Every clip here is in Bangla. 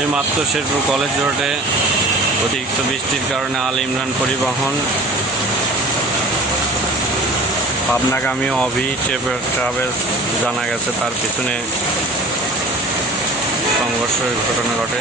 এই মাত্র শেরপুর কলেজ রোডে অতিরিক্ত বৃষ্টির কারণে আল ইমরান পরিবহন পাবনাগামী অভি ট্রাভেলস জানা গেছে তার পিছনে সংঘর্ষের ঘটনা ঘটে।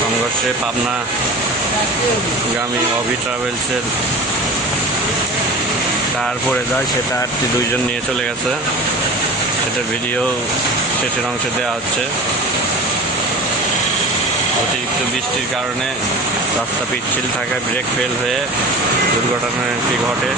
সংঘর্ষে পাবনাগামী অভি ট্রাভেলসের টায়ার পড়ে যায়, সে টায়ারটি দুইজন নিয়ে চলে গেছে। সেটা ভিডিও শেষের অংশে দেওয়া হচ্ছে। অতিরিক্ত বৃষ্টির কারণে রাস্তা পিচ্ছিল থাকায় ব্রেক ফেল হয়ে দুর্ঘটনাটি ঘটে।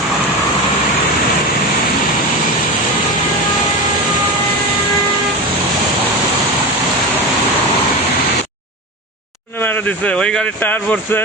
মেরে দিচ্ছে, ওই গাড়ির টায়ার পড়ছে,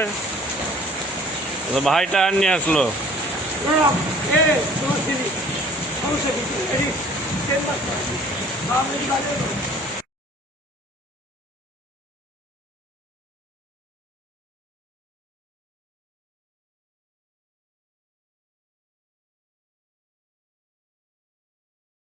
ভাই টায়ার নিয়ে আসলো।